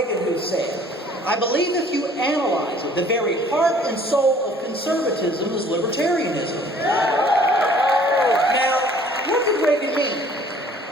Reagan who said, "I believe if you analyze it, the very heart and soul of conservatism is libertarianism." Now, what did Reagan mean?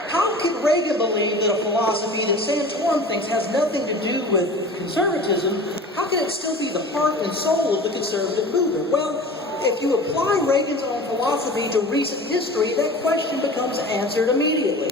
How could Reagan believe that a philosophy that Santorum thinks has nothing to do with conservatism, how can it still be the heart and soul of the conservative movement? Well, if you apply Reagan's own philosophy to recent history, that question becomes answered immediately.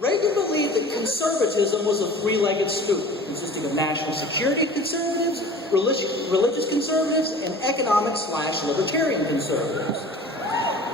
Reagan believed that conservatism was a three-legged stool, consisting of national security conservatives, religious conservatives, and economic/libertarian conservatives.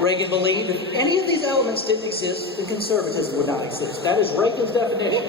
Reagan believed if any of these elements didn't exist, then conservatism would not exist. That is Reagan's definition.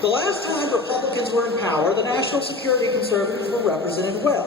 The last time Republicans were in power, the national security conservatives were represented well.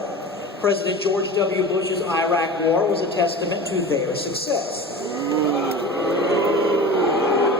President George W. Bush's Iraq War was a testament to their success.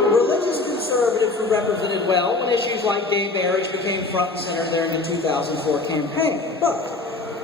Religious conservatives were represented well when issues like gay marriage became front and center during the 2004 campaign. But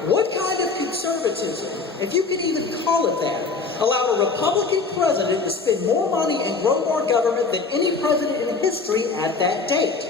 what kind of conservatism, if you can even call it that, allowed a Republican president to spend more money and grow more government than any president in history at that date?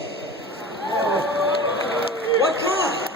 What kind?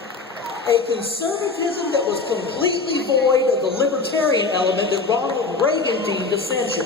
A conservatism that was completely void of the libertarian element that Ronald Reagan deemed essential.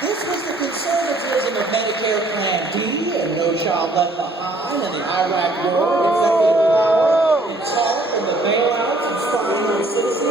This was the conservatism of Medicare Plan D and No Child Left Behind and the Iraq War, executive power, and talk and the bailouts and spying on citizens.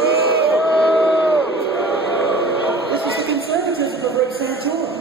This was the conservatism of Rick Santorum.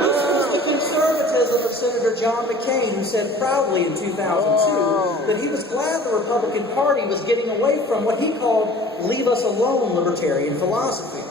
This was the conservatism of Senator John McCain, who said proudly in 2002 that he was glad the Republican Party was getting away from what he called leave us alone libertarian philosophy.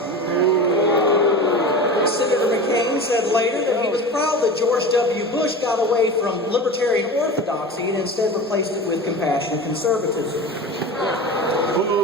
Senator McCain said later that he was proud that George W. Bush got away from libertarian orthodoxy and instead replaced it with compassionate conservatism.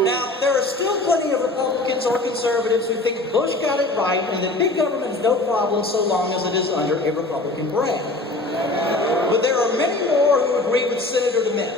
Now, there are still plenty of Republicans or conservatives who think Bush got it right and that big government is no problem so long as it is under a Republican brand. But there are many more who agree with Senator DeMint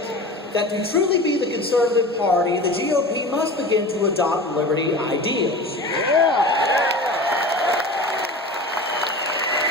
that to truly be the conservative party, the GOP must begin to adopt liberty ideals.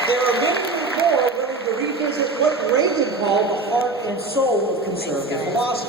There are many more willing to revisit what Reagan called the heart and soul of conservative philosophy.